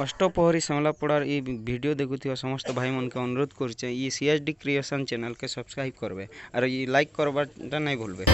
अष्टपहरी सांवलापड़ार ये वीडियो देखुवा समस्त भाई मन के अनुरोध करुचे ये सीएचडी क्रिएशन चैनल के सब्सक्राइब करबे और ये लाइक करवाटा नहीं भूलबे।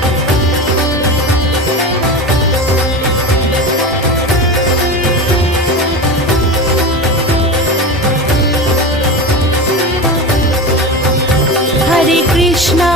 हरे कृष्णा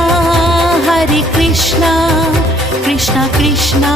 कृष्णा कृष्णा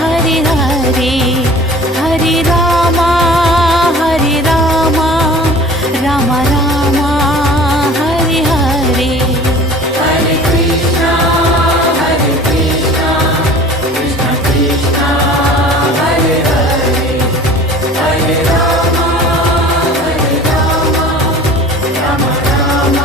हरे हरे हरे रामा राम राम हरे हरे। हरे कृष्णा कृष्णा कृष्णा हरे हरे हरे राम राम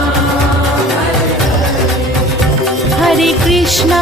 हरे हरे। हरे कृष्णा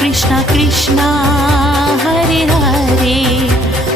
कृष्णा कृष्णा हरे हरे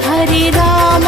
हरे राम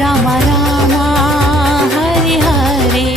राम हरे हरे।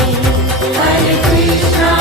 हरे कृष्णा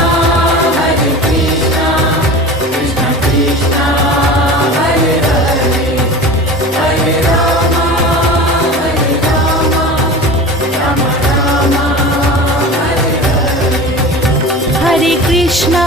कृष्णा कृष्णा हरे हरे हरे राम राम हरे हरे। हरे कृष्णा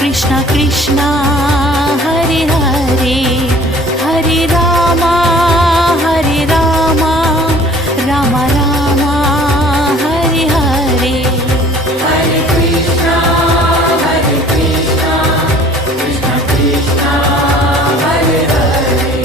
कृष्णा कृष्णा हरे हरे हरे राम राम हरे हरे। हरे कृष्णा कृष्णा कृष्णा हरे हरे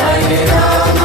हरे राम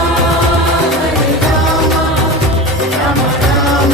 राम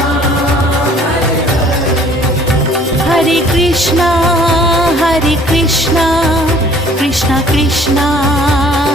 हरे हरे। हरे कृष्णा कृष्णा कृष्णा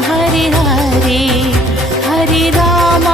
हरे हरे हरे राम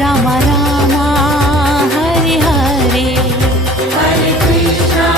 राम हरे हरे। हरे कृष्णा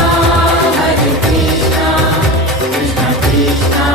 कृष्णा कृष्णा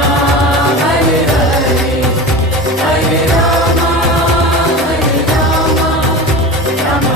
हरे हरे हरे राम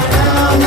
राम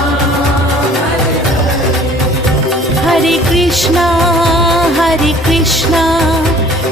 हरे हरे। हरे कृष्णा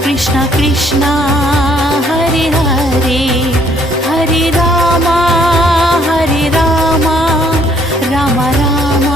कृष्णा कृष्णा हरे हरे हरे राम राम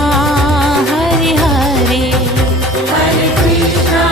हरे हरे। हरे कृष्णा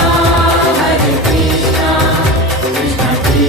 कृष्णा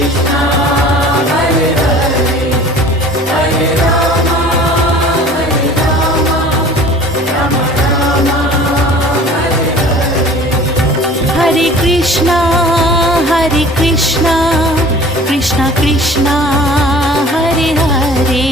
कृष्णा हरे हरे हरे राम राम हरे हरे। हरे कृष्णा कृष्णा कृष्णा हरे हरे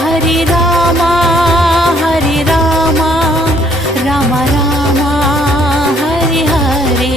हरे राम राम हरे हरे।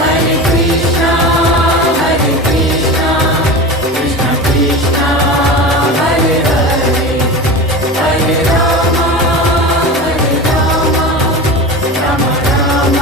हरे कृष्णा कृष्णा कृष्णा हरे हरे हरे राम राम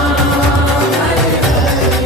हरे हरे।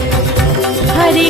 हरे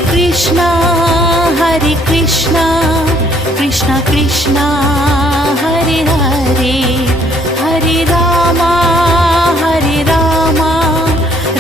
कृष्णा कृष्णा कृष्णा हरे हरे हरे राम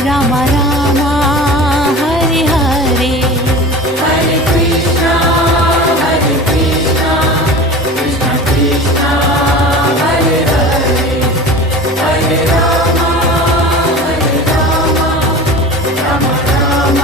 राम हरे हरे। हरे कृष्णा कृष्णा कृष्णा हरे हरे हरे राम राम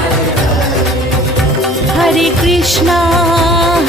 हरे हरे।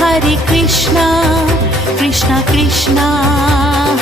हरे कृष्णा कृष्णा कृष्णा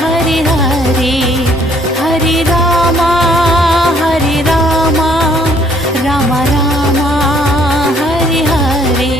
हरे हरे हरे राम राम हरे हरे।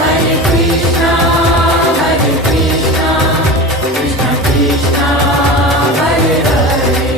हरे कृष्णा कृष्णा कृष्णा हरे हरे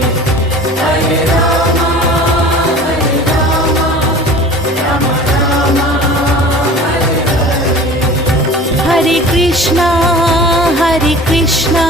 हरे राम राम हरे हरे। हरे कृष्णा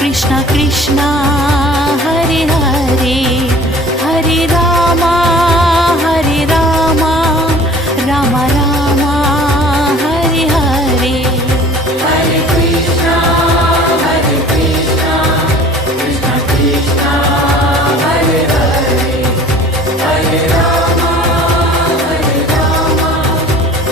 कृष्णा कृष्णा